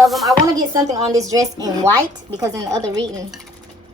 of them. I want to get something on this dress in white because in the other reading,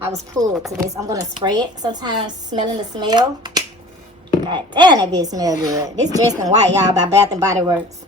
I was pulled to this. I'm going to spray it. Sometimes smelling the smell. God damn, that bitch smell good. This dress in white, y'all, by Bath and Body Works.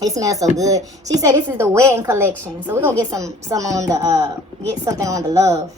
It smells so good. She said this is the wedding collection. So we're going to get some on the, get something on the love.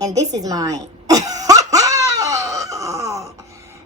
And this is mine.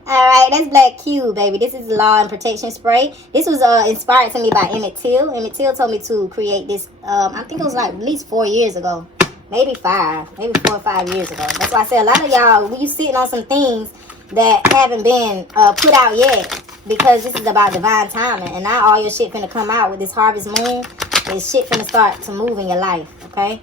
Alright, that's Black Q, baby. This is Law and Protection Spray. This was inspired to me by Emmett Till. Emmett Till told me to create this, I think it was like at least 4 years ago. Maybe 5. Maybe 4 or 5 years ago. That's why I said a lot of y'all, when you sitting on some things that haven't been put out yet, because this is about divine timing. And now all your shit finna come out with this harvest moon. This shit finna start to move in your life, okay?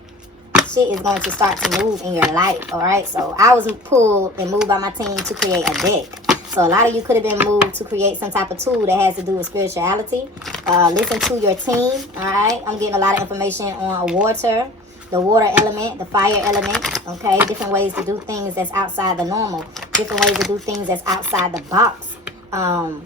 Shit is going to start to move in your life, alright? So I was pulled and moved by my team to create a deck. So a lot of you could have been moved to create some type of tool that has to do with spirituality. Listen to your team, alright? I'm getting a lot of information on water, the water element, the fire element, okay? Different ways to do things that's outside the normal. Different ways to do things that's outside the box. And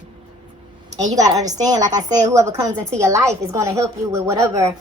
you got to understand, like I said, whoever comes into your life is going to help you with whatever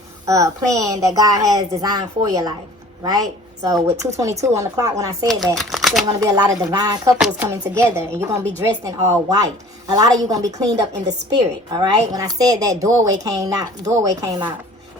plan that God has designed for your life, right? So with 2:22 on the clock, when I said that, there's going to be a lot of divine couples coming together, and you're going to be dressed in all white. A lot of you going to be cleaned up in the spirit, all right? When I said that doorway came out.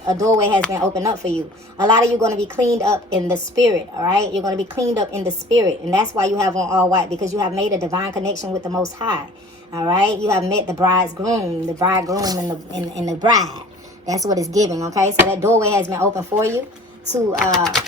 A doorway has been opened up for you. A lot of you going to be cleaned up in the spirit, all right? You're going to be cleaned up in the spirit, and that's why you have on all white, because you have made a divine connection with the Most High, all right? You have met the bridegroom and the bride. That's what it's giving, okay? So that doorway has been open for you to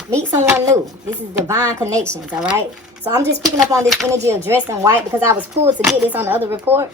meet someone new. This is divine connections, all right? So I'm just picking up on this energy of dressed in white because I was pulled to get this on the other report.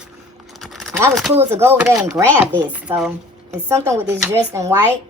And I was pulled to go over there and grab this. So it's something with this dressed in white,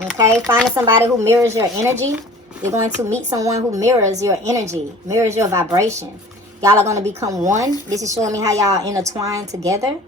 okay? Finding somebody who mirrors your energy. You're going to meet someone who mirrors your energy, mirrors your vibration. Y'all are going to become one. This is showing me how y'all intertwine together.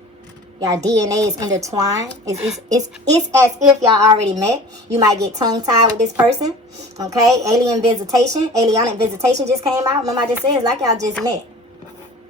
Y'all DNA is intertwined. It's as if y'all already met. You might get tongue-tied with this person. Okay? Alien visitation. Alienic visitation just came out. Remember I just said it's like y'all just met.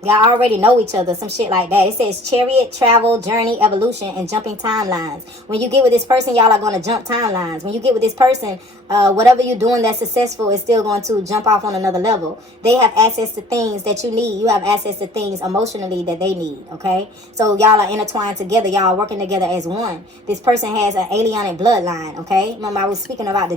Y'all already know each other. Some shit like that. It says chariot, travel, journey, evolution, and jumping timelines. When you get with this person, y'all are going to jump timelines. When you get with this person, whatever you're doing that's successful is still going to jump off on another level. They have access to things that you need. You have access to things emotionally that they need, okay? So y'all are intertwined together. Y'all are working together as one. This person has an alienic bloodline, okay? Remember I was speaking about the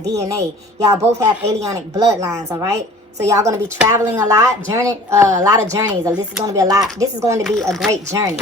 DNA. Y'all both have alienic bloodlines, all right? So y'all going to be traveling a lot, a lot of journeys. This is going to be a lot. This is going to be a great journey,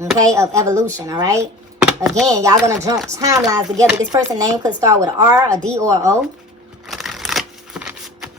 okay, of evolution, all right? Again, y'all going to jump timelines together. This person's name could start with an R, a D, or an O.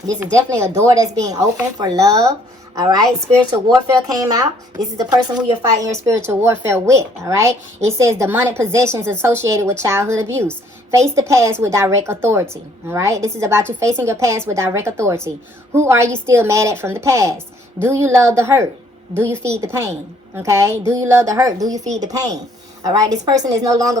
This is definitely a door that's being opened for love, all right? Spiritual warfare came out. This is the person who you're fighting your spiritual warfare with, all right? It says demonic possessions associated with childhood abuse. Face the past with direct authority, all right? This is about you facing your past with direct authority. Who are you still mad at from the past? Do you love the hurt? Do you feed the pain, okay? Do you love the hurt? Do you feed the pain? All right, this person is no longer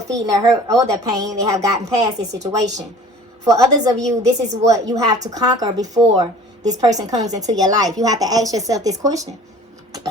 feeding their hurt or their pain. They have gotten past this situation. For others of you, this is what you have to conquer before this person comes into your life. You have to ask yourself this question.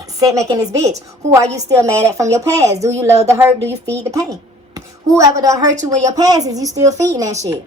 Set making this bitch. Who are you still mad at from your past? Do you love the hurt? Do you feed the pain? Whoever done hurt you in your past, is you still feeding that shit?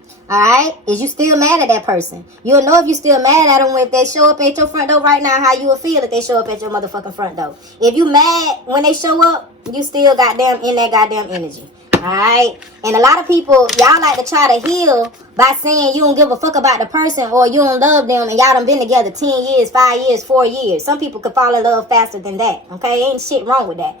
Alright? Is you still mad at that person? You'll know if you still mad at them if they show up at your front door right now, how you will feel if they show up at your motherfucking front door. If you mad when they show up, you still goddamn in that goddamn energy. Alright? And a lot of people, y'all like to try to heal by saying you don't give a fuck about the person or you don't love them and y'all done been together 10 years, 5 years, 4 years. Some people could fall in love faster than that. Okay? Ain't shit wrong with that.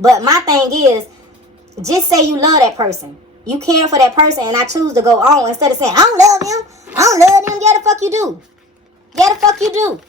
But my thing is, just say you love that person. You care for that person and I choose to go on instead of saying, I don't love him. I don't love him. Yeah, the fuck you do. Yeah, the fuck you do.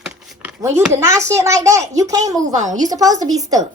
When you deny shit like that, you can't move on. You supposed to be stuck.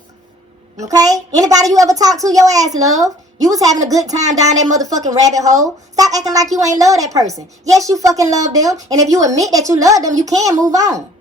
Okay? Anybody you ever talked to, your ass love. You was having a good time down that motherfucking rabbit hole. Stop acting like you ain't love that person. Yes, you fucking love them. And if you admit that you love them, you can move on.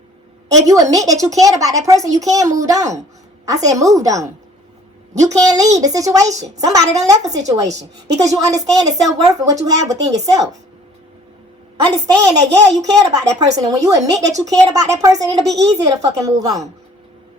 If you admit that you cared about that person, you can move on. I said moved on. You can't leave the situation. Somebody done left a situation. Because you understand the self-worth of what you have within yourself. Understand that, yeah, you cared about that person. And when you admit that you cared about that person, it'll be easier to fucking move on.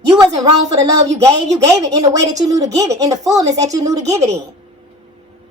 You wasn't wrong for the love you gave. You gave it in the way that you knew to give it. In the fullness that you knew to give it in.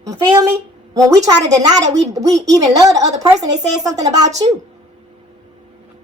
You feel me? When we try to deny that we even love the other person, it says something about you.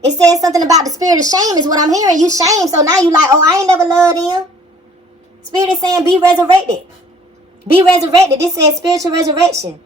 It says something about the spirit of shame is what I'm hearing. You shame, so now you like, oh, I ain't never loved him. Spirit is saying be resurrected. Be resurrected. This says spiritual resurrection.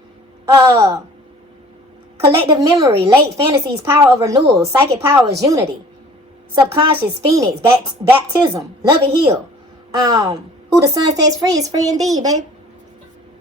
Collective memory, late fantasies, power of renewal, psychic powers, unity, subconscious, phoenix, baptism, love and heal. Who the sun sets free is free indeed, babe.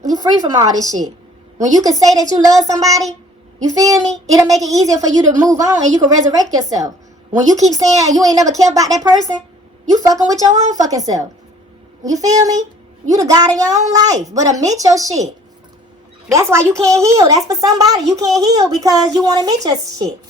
You free from all this shit. When you can say that you love somebody, you feel me? It'll make it easier for you to move on and you can resurrect yourself. When you keep saying you ain't never cared about that person, you fucking with your own fucking self. You feel me? You the God in your own life. But admit your shit. That's why you can't heal. That's for somebody. You can't heal because you want to admit your shit.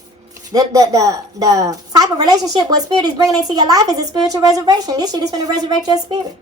The type of relationship what spirit is bringing into your life is a spiritual resurrection. This shit is going to resurrect your spirit.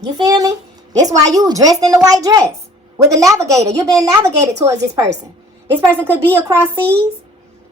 You feel me? That's why you dressed in the white dress with the navigator. You're being navigated towards this person. This person could be across seas.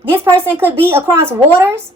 This person could be across waters.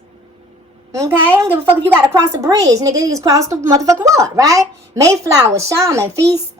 Okay? I don't give a fuck if you got to cross the bridge. Nigga, you just cross the motherfucking water, right? Mayflower, shaman, feast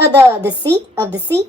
of the sea.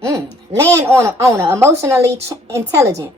Land owner, emotionally intelligent.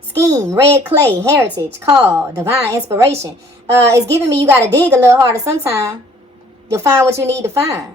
Scheme, red clay, heritage, call, divine inspiration. It's giving me you got to dig a little harder sometime. You'll find what you need to find.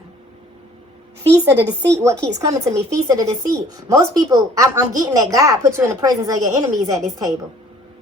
Feast of the deceit, what keeps coming to me? Feast of the deceit. Most people, I'm getting that God put you in the presence of your enemies at this table.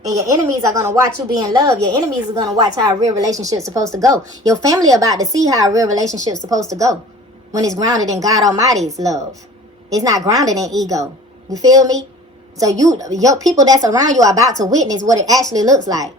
And your enemies are going to watch you be in love. Your enemies are going to watch how a real relationship is supposed to go. Your family about to see how a real relationship is supposed to go. When it's grounded in God Almighty's love. It's not grounded in ego. You feel me? So your people that's around you are about to witness what it actually looks like.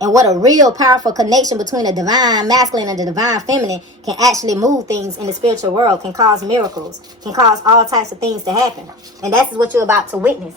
And what a real powerful connection between the divine masculine and the divine feminine can actually move things in the spiritual world, can cause miracles, can cause all types of things to happen. And that's what you're about to witness.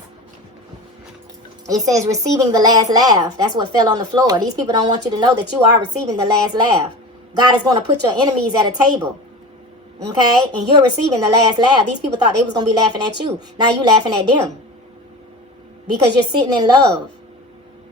It says receiving the last laugh. That's what fell on the floor. These people don't want you to know that you are receiving the last laugh. God is going to put your enemies at a table. Okay? And you're receiving the last laugh. These people thought they was going to be laughing at you. Now you laughing at them. Because you're sitting in love.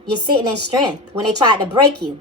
You're sitting in strength. When they tried to break you,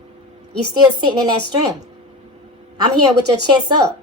you still sitting in that strength. I'm here with your chest up.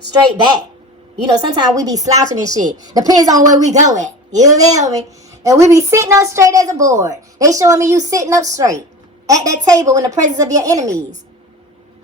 Straight back. You know, sometimes we be slouching and shit. Depends on where we go at. You feel me? And we be sitting up straight as a board. They showing me you sitting up straight. At that table in the presence of your enemies.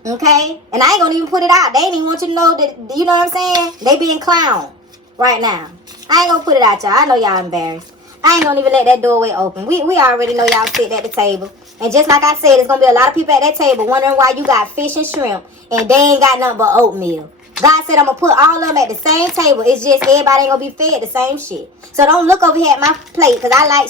Okay? And I ain't gonna even put it out. They ain't even want you to know that, you know what I'm saying? They being clown right now. I ain't gonna put it out, y'all. I know y'all embarrassed. I ain't gonna even let that doorway open. We already know y'all sitting at the table. And just like I said, there's gonna be a lot of people at that table wondering why you got fish and shrimp and they ain't got nothing but oatmeal. God said I'm gonna put all of them at the same table. It's just everybody ain't gonna be fed the same shit. So don't look over here at my plate because I like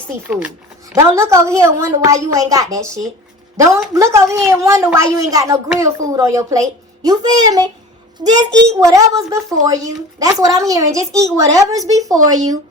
seafood. Don't look over here and wonder why you ain't got that shit. Don't look over here and wonder why you ain't got no grilled food on your plate. You feel me? Just eat whatever's before you. That's what I'm hearing. Just eat whatever's before you.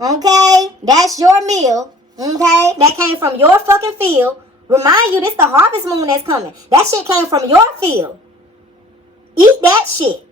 Okay? That's your meal. Okay? That came from your fucking field. Remind you, this the harvest moon that's coming. That shit came from your field. Eat that shit.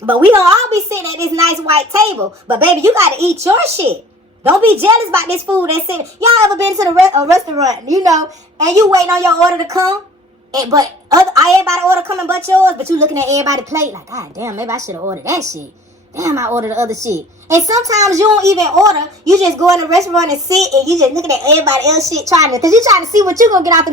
But we gonna all be sitting at this nice white table. But baby, you gotta eat your shit. Don't be jealous about this food that's sitting. Y'all ever been to a restaurant, you know, and you waiting on your order to come? But everybody order coming but yours, but you looking at everybody's plate like, God damn, maybe I should have ordered that shit. Damn, I ordered the other shit. And sometimes you don't even order. You just go in the restaurant and sit and you just looking at everybody else shit because you trying to see what you gonna get out the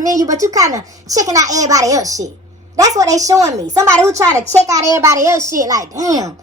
menu, but you kind of checking out everybody else shit. That's what they showing me. Somebody who trying to check out everybody else shit like, damn,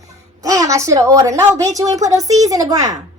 I should have ordered. No, bitch, you ain't put those seeds in the ground.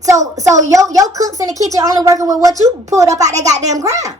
So your cooks in the kitchen only working with what you pulled up out that goddamn ground.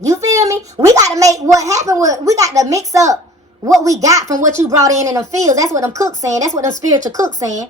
You feel me? We got to make what happened we got to mix up what we got from what you brought in the fields. That's what them cooks saying. That's what them spiritual cooks saying.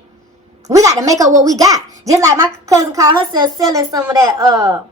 We got to make up what we got. Just like my cousin called herself selling some of that,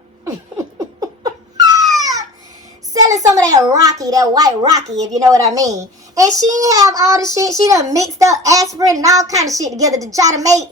selling some of that Rocky, that white Rocky, if you know what I mean. And she didn't have all the shit. She done mixed up aspirin and all kind of shit together to try to make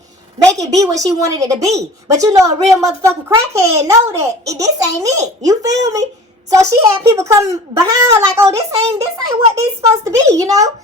it be what she wanted it to be. But you know, a real motherfucking crackhead know that this ain't it. You feel me? So she had people come behind like, oh, this ain't what this supposed to be, you know?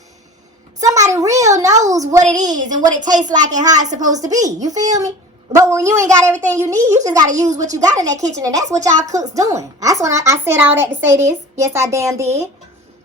Somebody real knows what it is and what it tastes like and how it's supposed to be. You feel me? But when you ain't got everything you need, you just got to use what you got in that kitchen. And that's what y'all cooks doing. That's when I said all that to say this. Yes, I damn did.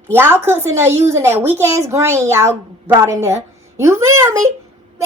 Y'all cooks in there using that weak-ass grain y'all brought in there. You feel me?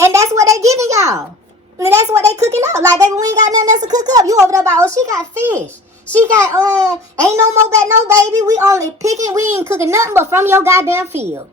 And that's what they giving y'all. And that's what they cooking up. Like, baby, we ain't got nothing else to cook up. You over there about, oh, she got fish. She got, ain't no more back, no, baby. We only picking, we ain't cooking nothing but from your goddamn field.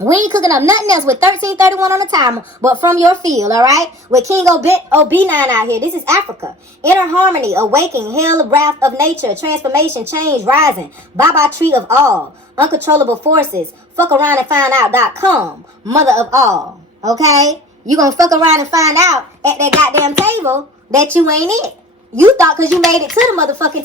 We ain't cooking up nothing else with 1331 on the timer, but from your field, all right? With King OB9 out here. This is Africa. Inner harmony, awakening, hell, wrath of nature, transformation, change, rising. Baba tree of all. Uncontrollable forces. Fuck around and find out.com. Mother of all. Okay? You gonna fuck around and find out at that goddamn table that you ain't it. You thought because you made it to the motherfucking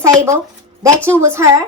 table that you was her,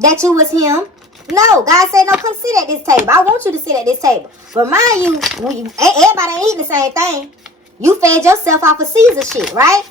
that you was him. No, God said, no, come sit at this table. I want you to sit at this table. But mind you, everybody ain't eating the same thing. You fed yourself off of Caesar shit, right?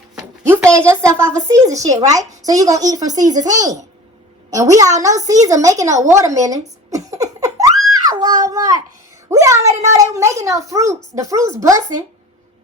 You fed yourself off of Caesar shit, right? So you gonna eat from Caesar's hand. And we all know Caesar making up watermelons. Walmart. We already know they were making up fruits. The fruits busting.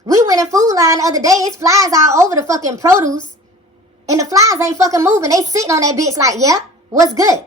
We went in Food Line the other day. It's flies all over the fucking produce. And the flies ain't fucking moving. They sitting on that bitch like, yeah, what's good?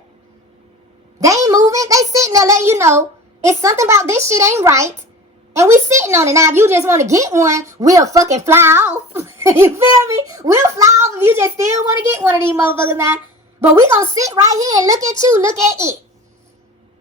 They ain't moving. They sitting there letting you know it's something about this shit ain't right. And we sitting on it. Now, if you just want to get one, we'll fucking fly off. You feel me? We'll fly off if you just still want to get one of these motherfuckers now. But we gonna sit right here and look at you, look at it.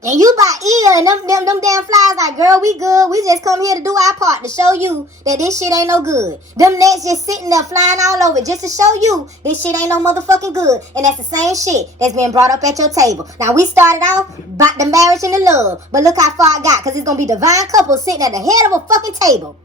And you by ear and them damn flies like, girl, we good. We just come here to do our part to show you that this shit ain't no good. Them nets just sitting there flying all over just to show you this shit ain't no motherfucking good. And that's the same shit that's being brought up at your table. Now, we started off about the marriage and the love. But look how far I got. Because it's going to be divine couples sitting at the head of a fucking table.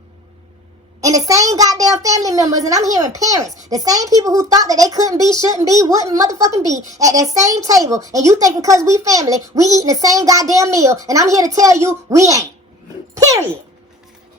And the same goddamn family members, and I'm hearing parents, the same people who thought that they couldn't be, shouldn't be, wouldn't motherfucking be at that same table. And you thinking because we family, we eating the same goddamn meal. And I'm here to tell you, we ain't. Period.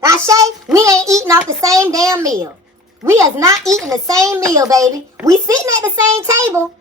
I say, we ain't eating off the same damn meal. We is not eating the same meal, baby. We sitting at the same table,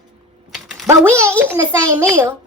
but we ain't eating the same meal.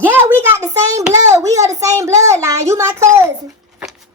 Yeah, we got the same blood. We are the same bloodline. You my cousin.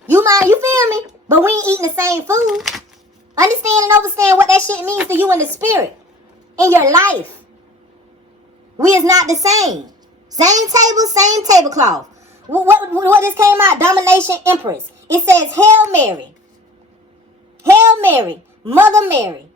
You feel me? But we ain't eating the same food. Understand and understand what that shit means to you in the spirit. In your life. We is not the same. Same table, same tablecloth. What just came out? Domination Empress. It says, Hail Mary. Hail Mary. Mother Mary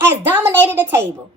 has dominated the table.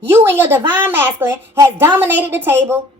You and your divine masculine has dominated the table.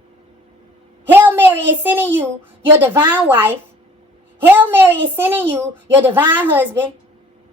Hail Mary is sending you your divine wife. Hail Mary is sending you your divine husband.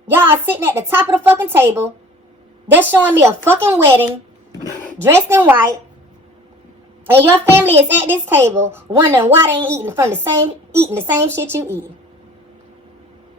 Y'all are sitting at the top of the fucking table. They're showing me a fucking wedding, dressed in white. And your family is at this table wondering why they ain't eating the same shit you eating.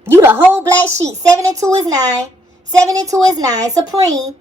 You the whole black sheep. 72 is 9. 72 is 9. Supreme.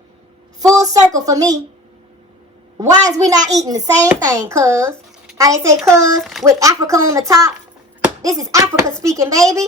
Full circle for me. Why is we not eating the same thing, cuz? How they say cuz with Africa on the top? This is Africa speaking, baby.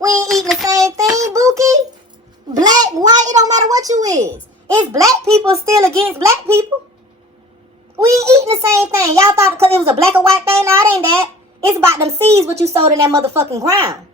We ain't eating the same thing, Bookie. Black, white, it don't matter what you is. It's black people still against black people. We ain't eating the same thing. Y'all thought because it was a black and white thing? No, it ain't that. It's about them seeds what you sowed in that motherfucking ground.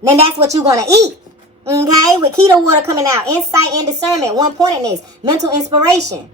Then that's what you gonna eat. Okay? With keto water coming out. Insight and discernment. One-pointedness. Mental inspiration.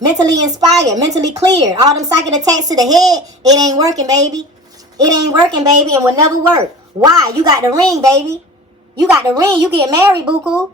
Mentally inspired. Mentally cleared. All them psychic attacks to the head. It ain't working, baby. It ain't working, baby, and will never work. Why? You got the ring, baby. You got the ring. You get married, buku.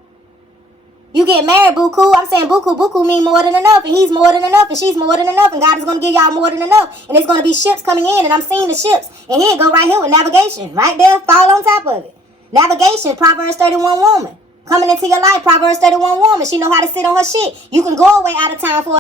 You get married, buku. I'm saying buku. Buku mean more than enough, and he's more than enough, and she's more than enough, and God is going to give y'all more than enough. And it's going to be ships coming in, and I'm seeing the ships. And here it go right here with navigation. Right there, fall on top of it. Navigation, Proverbs 31 woman. Coming into your life, Proverbs 31 woman. She know how to sit on her shit. You can go away out of town for